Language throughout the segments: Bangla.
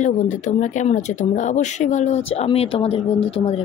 হ্যালো বন্ধু, তোমরা কেমন আছো? তোমরা অবশ্যই ভালো আছো। আমি তোমাদের বন্ধু, তোমাদের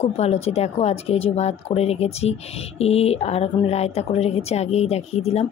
খুব ভালো আছি। দেখো আজকে এই যে ভাত করে রেখেছি আর এখন রায়তা করে রেখেছি, আগেই দেখিয়ে দিলাম,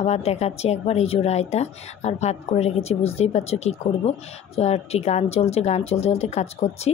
আবার দেখাচ্ছি একবার। এই যে রায়তা আর ভাত করে রেখেছি, বুঝতেই পারছো কী করবো। তো আর গান চলছে, গান চলতে চলতে কাজ করছি।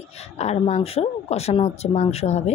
আর মাংস কষানো হচ্ছে, মাংস হবে।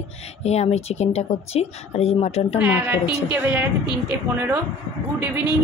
আমি চিকেনটা করছি আর এই যে মাটনটা মা করেছে। 3টে বেজে গেছে, 3:15। Good evening,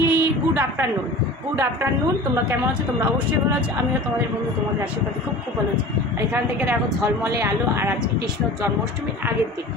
good afternoon. তোমরা কেমন আছো? তোমরা অবশ্যই ভালো আছো। আমিও তোমাদের বন্ধু, তোমাদের আশীর্বাদে খুব ভালো আছি। আর এখান থেকে দেখো ঝলমলে আলো। আর আজকে কৃষ্ণ জন্মাষ্টমীর আগের দিন।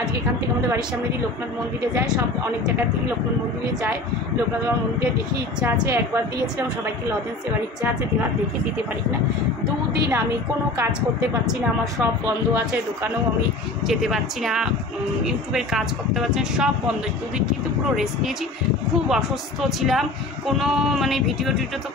আজকে এখান থেকে আমাদের বাড়ির সামনে দিয়ে লোকনাথ মন্দিরে যায়, সব অনেক জায়গা থেকে লোকনাথ মন্দিরে যায়। লোকনাথ মন্দিরে দেখি ইচ্ছা আছে, একবার দিয়েছিলাম সবাইকে লজেন্স, এবার ইচ্ছা আছে দেওয়ার, দেখে দিতে পারি না। 2 দিন আমি কোনো কাজ করতে পারছি না, আমার সব বন্ধ আছে, দোকানেও আমি যেতে পারছি না, ইউটিউবের কাজ করতে পারছি না, সব বন্ধ। 2 দিন কিন্তু পুরো রেস্ট নিয়েছি, খুব অসুস্থ ছিলাম, কোনো ভিডিও তো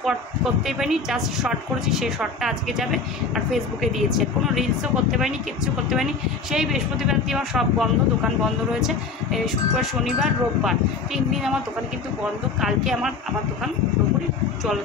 করতেই পারিনি, জাস্ট শর্ট করেছি, সেই শর্টটা আজকে যাবে আর ফেসবুকে দিয়েছে। কোনো রিলসও করতে পারিনি, কিচ্ছু করতে পারিনি। সেই বৃহস্পতিবার দিয়ে আমার সব বন্ধ, দোকান বন্ধ রয়েছে। শুক্রবার, শনিবার, রোববার 3 দিন আমার দোকান কিন্তু বন্ধ। কালকে আমার দোকান পুরোপুরি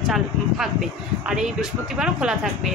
চাল থাকবে, আর এই বৃহস্পতিবারও খোলা থাকবে।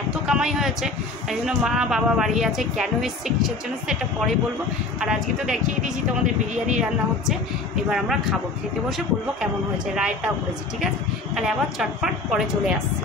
এত কামাই হয়েছে, তাই জন্য মা বাবা বাড়ি আছে। কেন এসছে, কিসের জন্য এসছে, এটা পরে বলবো। আর আজকে তো দেখিয়ে দিয়েছি তোমাদের, বিরিয়ানি রান্না হচ্ছে, এবার আমরা খাবো, খেতে বসে বলবো কেমন হয়েছে। রায়তাও করেছি, ঠিক আছে? তাহলে আবার চটপট পরে চলে আসছে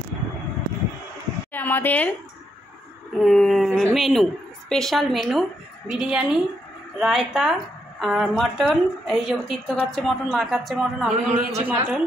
আমাদের menu, special menu, biryani, raita আর মটন। এই যে তীর্থ খাচ্ছে মটন, মা খাচ্ছে মটন, আমিও নিয়েছি মটন,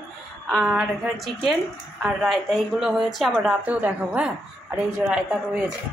আর এখানে চিকেন আর রায়তা, এইগুলো হয়েছে। আবার রাতেও দেখাবো, হ্যাঁ। আর এই যে রায়তা রয়েছে,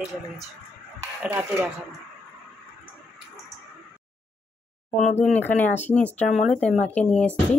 এই যে রয়েছে, রাতে দেখাবো। কোনোদিন এখানে আসিনি স্টার মলে, তাই মাকে নিয়ে এসেছি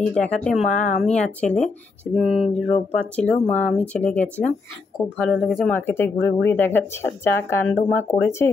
এই দেখাতে। মা, আমি আর ছেলে, সেদিন রোববার ছিল, মা আমি ছেলে গেছিলাম, খুব ভালো লেগেছে। মাকে তাই ঘুরে দেখাচ্ছি। আর যা কাণ্ড মা করেছে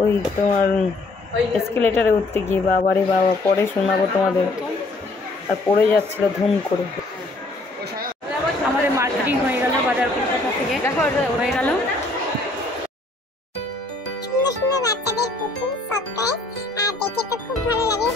ওই তোমার এসকেলেটারে উঠতে গিয়ে, বাবারে বাবা, পরে শোনাবো তোমাদের। আর পড়ে যাচ্ছিল ধুম করে। আমাদের মার্কেটিং হয়ে গেল, বাজার কলকাতা থেকে দেখো হয়ে গেল। সুন্দর বাচ্চাদের পুতুল সারপ্রাইজ আর দেখে তো খুব ভালো লাগে,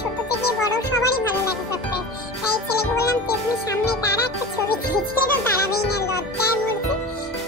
ছোট থেকে বড় সবারই ভালো লাগে সারপ্রাইজ। তাই ছেলেকে বললাম তুমি সামনে দাঁড়া, একটা ছবি তুলছি। তো দাঁড়াবেই না, লজ্জায় মরছে।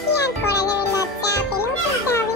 কি আর করা যাবে, লজ্জা পেলেও তুলতে হবে।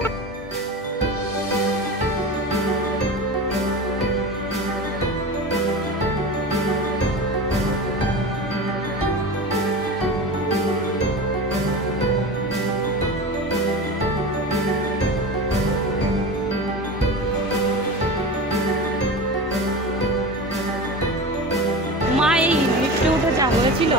মা এই লিফটে উঠে যা হয়েছিল,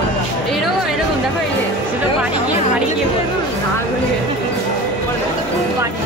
এরকম দেখো, সেটা বাড়ি গিয়ে খুব বাড়ি।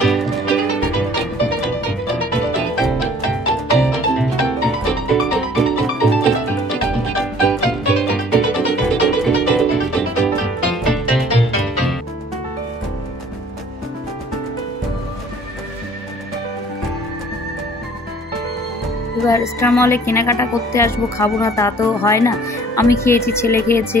এবার স্টার মলে কেনাকাটা করতে আসবো, খাবো না তা তো হয় না। আমি খেয়েছি, ছেলে খেয়েছে,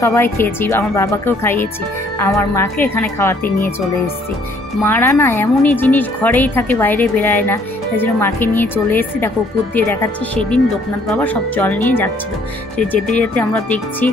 সবাই খেয়েছি, আমার বাবাকেও খাইয়েছি, আমার মাকে এখানে খাওয়াতে নিয়ে চলে এসেছি। মারা না এমনই জিনিস, ঘরেই থাকে, বাইরে বেরায় না, তাই জন্য মাকে নিয়ে চলে এসেছি। দেখো উপর দিয়ে দেখাচ্ছি, সেদিন লোকনাথ বাবা সব জল নিয়ে যাচ্ছিলো, সে যেতে যেতে আমরা দেখছি,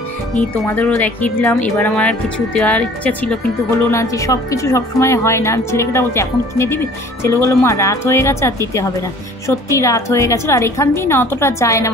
তোমাদেরও দেখিয়ে দিলাম। এবার আমার কিছু দেওয়ার ইচ্ছা ছিল, কিন্তু হলো না, যে সব কিছু সবসময় হয় না। আমি ছেলেকে বলছি এখন কিনে দিবি, ছেলে বললো মা রাত হয়ে গেছে আর দিতে হবে না। সত্যি রাত হয়ে গেছিলো, আর এখান দিয়ে না অতটা যায় না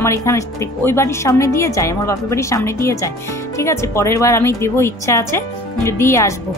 আমার এখানে ওই বাড়ির সামনে দিয়ে যায়, আমার বাপের বাড়ির সামনে দিয়ে যায়, ঠিক আছে? পরের বার আমি দেবো, ইচ্ছা আছে, দিয়ে আসবো।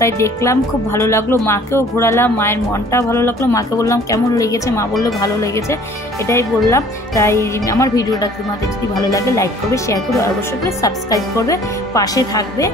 তাই দেখলাম, খুব ভালো লাগলো, মাকেও ঘোরালাম, মায়ের মনটা ভালো লাগলো। মাকে বললাম কেমন লেগেছে, মা বললো ভালো লেগেছে, এটাই বললাম। তাই আমার ভিডিওটা তোমাদের যদি ভালো লাগে লাইক করবে, শেয়ার করবে, অবশ্যই করে সাবস্ক্রাইব করবে, পাশে থাকবে।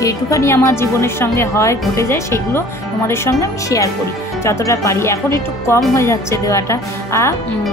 যেটুখানি আমার জীবনের সঙ্গে হয়, ঘটে যায়, সেগুলো তোমাদের সঙ্গে আমি শেয়ার করি যতটা পারি। এখন একটু কম হয়ে যাচ্ছে দেওয়াটা। আর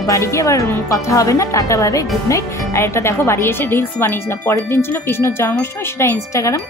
বাড়ি গিয়ে আবার কথা হবে না, tata bye bye, good night. আর এটা দেখো, বাড়ি এসে রিলস বানিয়েছিলাম, পরের দিন ছিল কৃষ্ণের জন্মাষ্টমী, সেটা ইনস্টাগ্রাম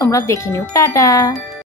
তোমরা দেখে নিও। টাটা।